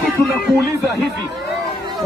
Sisi tunakuuliza hivi,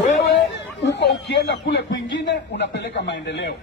wewe uko ukienda kule kwingine unapeleka maendeleo,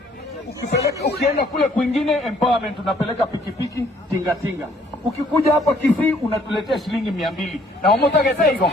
ukienda kule kwingine empowerment, unapeleka pikipiki tingatinga. Ukikuja hapa Kisii unatuletea shilingi 200. Na umotagete higo.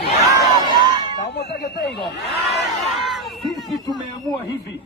Sisi tumeamua hivi,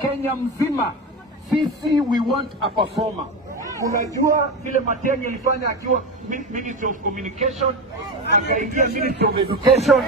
Kenya mzima, sisi we want a performer. Unajua vile Matiang'i ilifanya akiwa Ministry of Communication, akaingia Ministry of Education,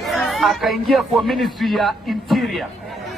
akaingia kwa Ministry ya Interior.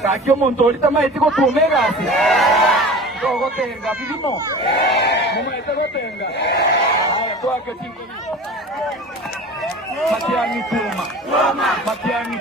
Kakyo montorita maitiko tuomega asi. Gotenga bilimo. Mumaite gotenga. Haya twake tinko. Matiang'i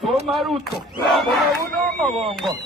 tuoma Ruto. Uno mabongo.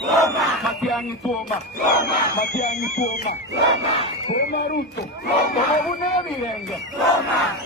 Matiang'i tuoma Ruto. Uno birenga.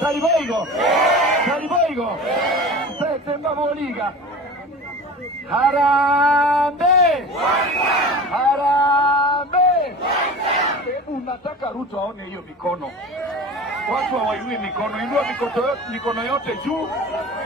Saliboigo. Temba boliga. Harambee! Hebu nataka Ruto aone hiyo mikono. Watu hawainui mikono. Inua mikono yote juu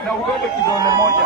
na ubebe kidole moja.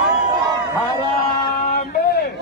Harambee!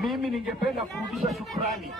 Mimi ningependa kurudisha shukrani.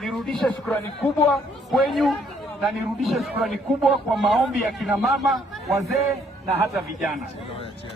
Nirudishe shukrani kubwa kwenyu na nirudishe shukrani kubwa kwa maombi ya kina mama, wazee na hata vijana.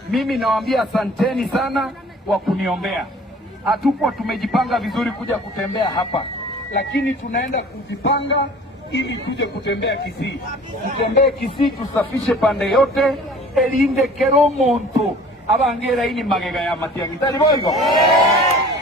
Mimi nawaambia asanteni sana kwa kuniombea. Hatukuwa tumejipanga vizuri kuja kutembea hapa, lakini tunaenda kujipanga ili tuje kutembea Kisii. Tutembee Kisii, tusafishe pande yote, elinde kero monto abangera ini magega ya Matiang'i. Taliboigo.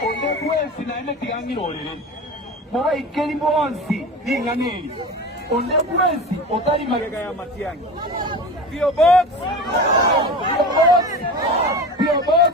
Onde kwensi na ene tiangirorere. Mwa ikeri bonsi ninganeri. Onde kwensi otari magega ya Matiang'i. Pio box. Pio box.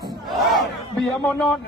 Biamonon.